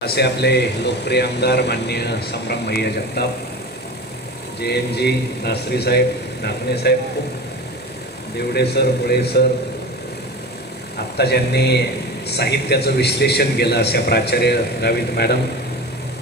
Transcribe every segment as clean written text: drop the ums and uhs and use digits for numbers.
असे आपले लोकप्रिय आमदार माननीय संग्राम भैया जगताप, JNG, नासरी साहेब, नागणे साहेब, खूप देवडे सर, पुळे सर, आत्ता ज्यांनी साहित्याचं विश्लेषण केलं अशा प्राचार्य गावित मॅडम,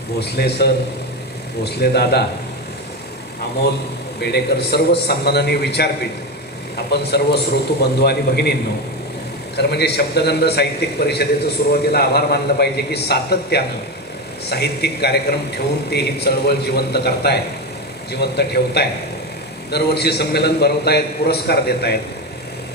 भोसले सर, भोसले दादा, अमोल बेडेकर, सर्व सन्माननीय विचारपीठ, आपण सर्व श्रोतू बंधू आणि भगिनींनो, खरं म्हणजे शब्दगंध साहित्यिक परिषदेचं सुरुवातीला आभार मानलं पाहिजे की सातत्यानं साहित्यिक कार्यक्रम ठेवून ते ही चळवळ जिवंत करताय, जिवंत ठेवताय, दरवर्षी संमेलन भरवतायत, पुरस्कार देत आहेत.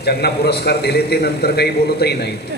ज्यांना पुरस्कार दिले ते नंतर काही बोलतही नाहीत,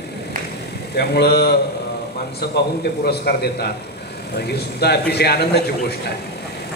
त्यामुळं माणसं पाहून ते पुरस्कार देतात. ही सुद्धा अतिशय आनंदाची गोष्ट आहे,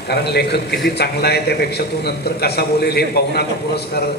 कारण लेखक किती चांगला आहे त्यापेक्षा तो नंतर कसा बोलेल हे पाहून आता पुरस्कार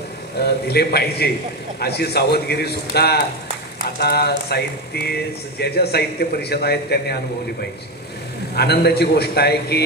दिले पाहिजे अशी सावधगिरी सुद्धा आता ज्या साहित्य परिषद आहेत त्यांनी अनुभवली पाहिजे. आनंदाची गोष्ट आहे की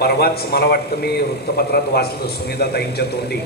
परवाच मला वाटतं मी वृत्तपत्रात वाचलं सुनीताताईंच्या तोंडी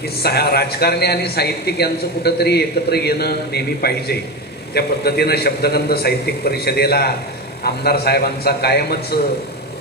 की राजकारणी आणि साहित्यिक यांचं कुठंतरी एकत्र येणं नेहमी पाहिजे. त्या पद्धतीनं शब्दगंध साहित्यिक परिषदेला आमदार साहेबांचा कायमच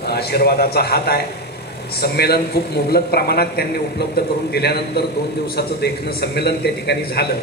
आशीर्वादाचा हात आहे. संमेलन खूप मुबलक प्रमाणात त्यांनी उपलब्ध करून दिल्यानंतर 2 दिवसाचं देखणं संमेलन त्या ठिकाणी झालं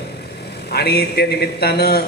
आणि त्या निमित्तानं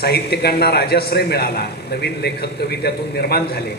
साहित्यिकांना राजाश्रय मिळाला, नवीन लेखक कवी त्यातून निर्माण झाले.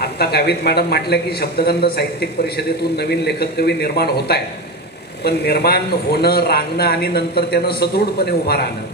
आत्ता गावित मॅडम म्हटलं की शब्दगंध साहित्यिक परिषदेतून नवीन लेखक कवी निर्माण होत आहेत, पण निर्माण होणं, रांगणं आणि नंतर त्यानं सदृढपणे उभा राहणं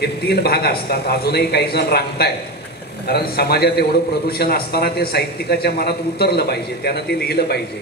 हे 3 भाग असतात. अजूनही काही जण रांगतायत, कारण समाजात एवढं प्रदूषण असताना ते साहित्यिकाच्या मनात उतरलं पाहिजे, त्यानं ते लिहिलं पाहिजे.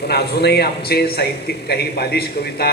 पण अजूनही आमचे साहित्यिक काही बालिश कविता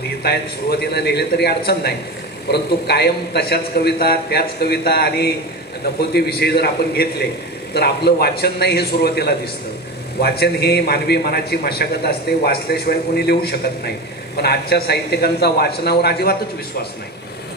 लिहितायत, सुरुवातीला लिहिले तरी अडचण नाही, परंतु कायम तशाच कविता, त्याच कविता आणि नको ते विषय जर आपण घेतले तर आपलं वाचन नाही हे सुरुवातीला दिसतं. वाचन ही मानवी मनाची मशागत असते, वाचल्याशिवाय कोणी लिहू शकत नाही. पण आजच्या साहित्यिकांचा वाचनावर अजिबातच विश्वास नाही,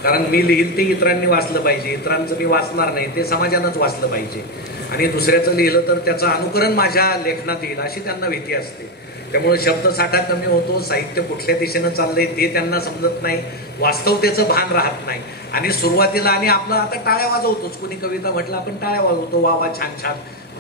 कारण मी लिहिल ते इतरांनी वाचलं पाहिजे, इतरांचं मी वाचणार नाही, ते समाजानंच वाचलं पाहिजे आणि दुसऱ्याचं लिहिलं तर त्याचं अनुकरण माझ्या लेखनात येईल अशी त्यांना भीती असते. त्यामुळे शब्दसाठा कमी होतो, साहित्य कुठल्या दिशेनं चाललंय ते त्यांना समजत नाही, वास्तवतेचं भान राहत नाही. आणि सुरुवातीला आणि आपलं आता टाळ्या वाजवतोच, कोणी कविता म्हटलं आपण टाळ्या वाजवतो, वा वा छान छान,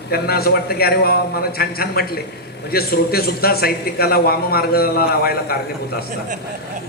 त्यांना असं वाटतं की अरे वा मला छान छान म्हटले, म्हणजे श्रोते सुद्धा साहित्यिकाला वाममार्गाला लावायला कारणीभूत असतात.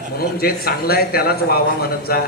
म्हणून जे चांगलं आहे त्यालाच वावा म्हणत जा,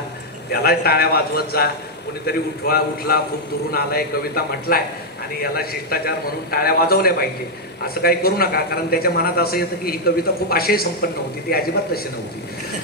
त्यालाच टाळ्या वाजवत जा. कोणीतरी उठला खूप दुरून आलाय, कविता म्हटलाय आणि याला शिष्टाचार म्हणून टाळ्या वाजवल्या पाहिजे असं काही करू नका, कारण त्याच्या मनात असं येतं की ही कविता खूप आशय संपन्न होती, ती अजिबात तशी नव्हती.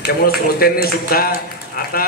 त्यामुळे श्रोत्यांनी सुद्धा आता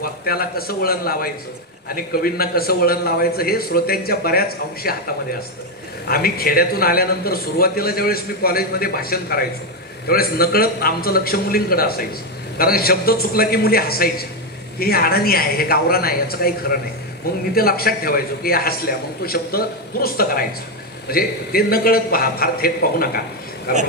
वक्त्याला कसं वळण लावायचं आणि कवींना कसं वळण लावायचं हे श्रोत्यांच्या बऱ्याच अंशी हातामध्ये असतं. आम्ही खेड्यातून आल्यानंतर सुरुवातीला ज्यावेळेस मी कॉलेजमध्ये भाषण करायचो त्यावेळेस नकळत आमचं लक्ष मुलींकडे असायचं, कारण शब्द चुकला की मुली हसायच्या की हे अडाणी आहे, हे गावरान आहे, याचं काही खरं नाही. मग मी ते लक्षात ठेवायचो की हसल्या मग तो शब्द दुरुस्त करायचा. म्हणजे ते नकळत पहा, फार थेट पाहू नका, कारण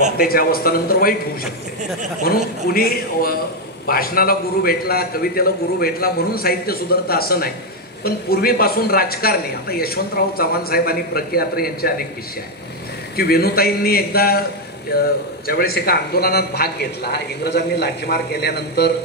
वक्त्याच्या अवस्थानंतर वाईट होऊ शकते. म्हणून कुणी भाषणाला गुरु भेटला, कवितेला गुरु भेटला म्हणून साहित्य सुधारतं असं नाही. पण पूर्वीपासून राजकारणी, आता यशवंतराव चव्हाण साहेब आणि प्रके यात्रे यांचे अनेक किस्से आहेत की वेणुताईंनी एकदा ज्यावेळेस एका आंदोलनात भाग घेतला, इंग्रजांनी लाठीमार केल्यानंतर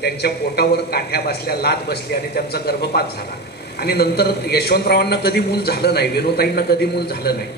त्यांच्या पोटावर काठ्या बसल्या, लाद बसली आणि त्यांचा गर्भपात झाला आणि नंतर यशवंतरावांना कधी मूल झालं नाही, वेणुताईंना कधी मूल झालं नाही.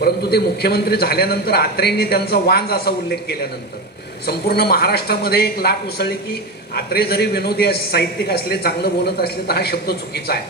परंतु ते मुख्यमंत्री झाल्यानंतर आत्रेंनी त्यांचा वांज असा उल्लेख केल्यानंतर संपूर्ण महाराष्ट्रामध्ये एक लाट उसळली की आत्रे जरी विनोदी साहित्यिक असले, चांगलं बोलत असले तर हा शब्द चुकीचा आहे.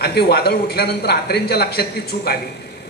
आणि ते वादळ उठल्यानंतर आत्रेंच्या लक्षात ती चूक आली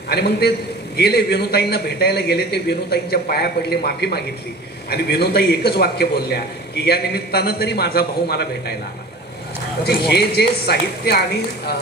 आणि मग ते गेले, वेणुताईंना भेटायला गेले, ते वेणुताईंच्या पाया पडले, माफी मागितली आणि वेणुताई एकच वाक्य बोलल्या की या निमित्तानं तरी माझा भाऊ मला भेटायला आला. म्हणजे हे जे साहित्य आणि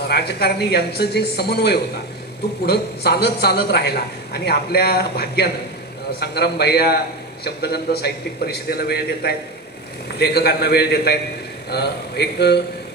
राजकारणी यांचं जे समन्वय होता तो पुढं चालत चालत राहिला आणि आपल्या भाग्यानं संग्राम भैया शब्दगंध साहित्यिक परिषदेला वेळ देत आहेत, लेखकांना वेळ देत आहेत, एक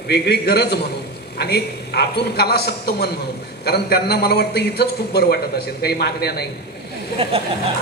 वेगळी गरज म्हणून आणि एक आतून कलासक्त मन म्हणून. कारण त्यांना मला वाटतं इथंच खूप बरं वाटत असेल, काही मागण्या नाही,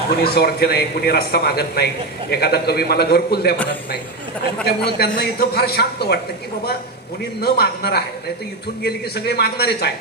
कुणी स्वार्थी नाही, कुणी रस्ता मागत नाही, एखादा कवी मला घरकुल द्या म्हणत नाही, आणि त्यामुळे त्यांना इथं फार शांत वाटतं की बाबा कुणी न मागणार आहे. नाही तर इथून गेले की सगळे मागणारेच आहे,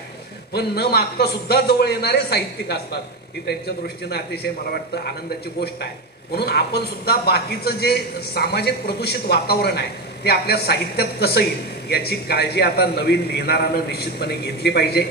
पण न मागता सुद्धा जवळ येणारे साहित्यिक असतात. ही त्यांच्या दृष्टीनं अतिशय मला वाटतं आनंदाची गोष्ट आहे. म्हणून आपण सुद्धा बाकीचं जे सामाजिक प्रदूषित वातावरण आहे ते आपल्या साहित्यात कसं येईल याची काळजी आता नवीन लिहिणारानं निश्चितपणे घेतली पाहिजे.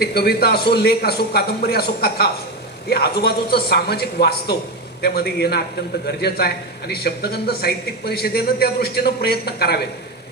ते कविता असो, लेख असो, कादंबरी असो, कथा असो, हे आजूबाजूचं सामाजिक वास्तव त्यामध्ये येणं अत्यंत गरजेचं आहे. आणि शब्दगंध साहित्यिक परिषदेनं त्या दृष्टीनं प्रयत्न करावेत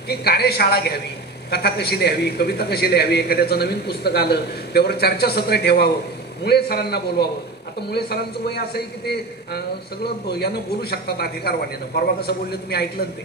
की कार्यशाळा घ्यावी, कथा कशी लिहावी, कविता कशी लिहावी, एखाद्याचं नवीन पुस्तक आलं त्यावर चर्चासत्र ठेवावं, मुळे सरांना बोलवावं. आता मुळे सरांचं वय असं आहे की ते सगळं यानं बोलू शकतात अधिकारवाणीनं. परवा कसं बोलले तुम्ही ऐकलं ते,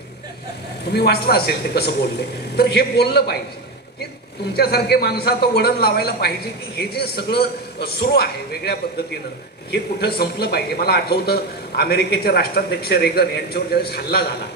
तुम्ही वाचलं असेल ते कसं बोलले. तर हे बोललं पाहिजे की तुमच्यासारखे माणसं आता वळण लावायला पाहिजे की हे जे सगळं सुरू आहे वेगळ्या पद्धतीनं हे कुठं संपलं पाहिजे. मला आठवतं अमेरिकेचे राष्ट्राध्यक्ष रेगन यांच्यावर ज्यावेळेस हल्ला झाला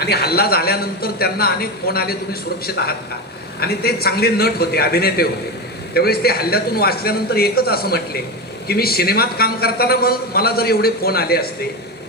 आणि हल्ला झाल्यानंतर त्यांना अनेक फोन आले, तुम्ही सुरक्षित आहात का? आणि ते चांगले नट होते, अभिनेते होते. त्यावेळेस ते हल्ल्यातून वाचल्यानंतर एकच असं म्हटले की मी सिनेमात काम करताना मला जर एवढे फोन आले असते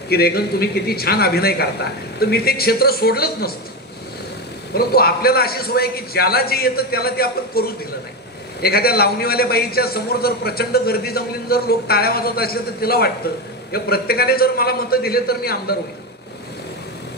की रेगन तुम्ही किती छान अभिनय करता, तर मी ते क्षेत्र सोडलंच नसतं. परंतु आपल्याला अशी सवय आहे की ज्याला जे येतं त्याला ते आपण करूच दिलं नाही. एखाद्या लावणीवाल्या बाईच्या समोर जर प्रचंड गर्दी जमली, जर लोक टाळ्या वाजवत असले तर तिला वाटतं या प्रत्येकाने जर मला मतं दिले तर मी आमदार होईल.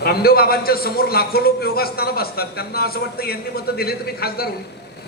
रामदेव बाबांच्या समोर लाखो लोक योगासनाला बसतात, त्यांना असं वाटतं यांनी मतं दिले तर मी खासदार होईल.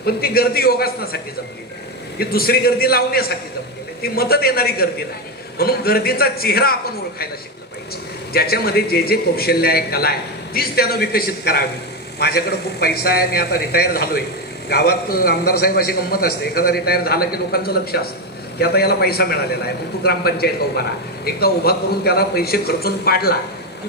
पण ती गर्दी योगासनासाठी जमलेली आहे, ती दुसरी गर्दी लावण्यासाठी जमलेली आहे, ती मतं देणारी गर्दी नाही. म्हणून गर्दीचा चेहरा आपण ओळखायला शिकलं पाहिजे. ज्याच्यामध्ये जे जे कौशल्य आहे, कला आहे, तीच त्यानं विकसित करावी. माझ्याकडे खूप पैसा आहे, मी आता रिटायर झालोय. गावात आमदार साहेब अशी गंमत असते, एखादा रिटायर झाला की लोकांचं लक्ष असतं की आता याला पैसा मिळालेला आहे, पण तू ग्रामपंचायत उभा राहा. एकदा उभा करून त्याला पैसे खर्चून पाडला की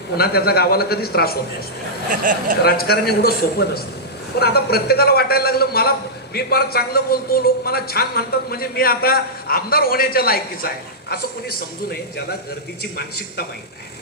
पुन्हा त्याचा गावाला कधीच त्रास होत नसतो. राजकारण एवढं सोपं नसतं. पण आता प्रत्येकाला वाटायला लागलं मी फार चांगलं बोलतो, लोक मला छान म्हणतात, म्हणजे मी आता आमदार होण्याच्या लायकीचा आहे. असं कोणी समजू नये ज्याला गर्दीची मानसिकता माहीत आहे.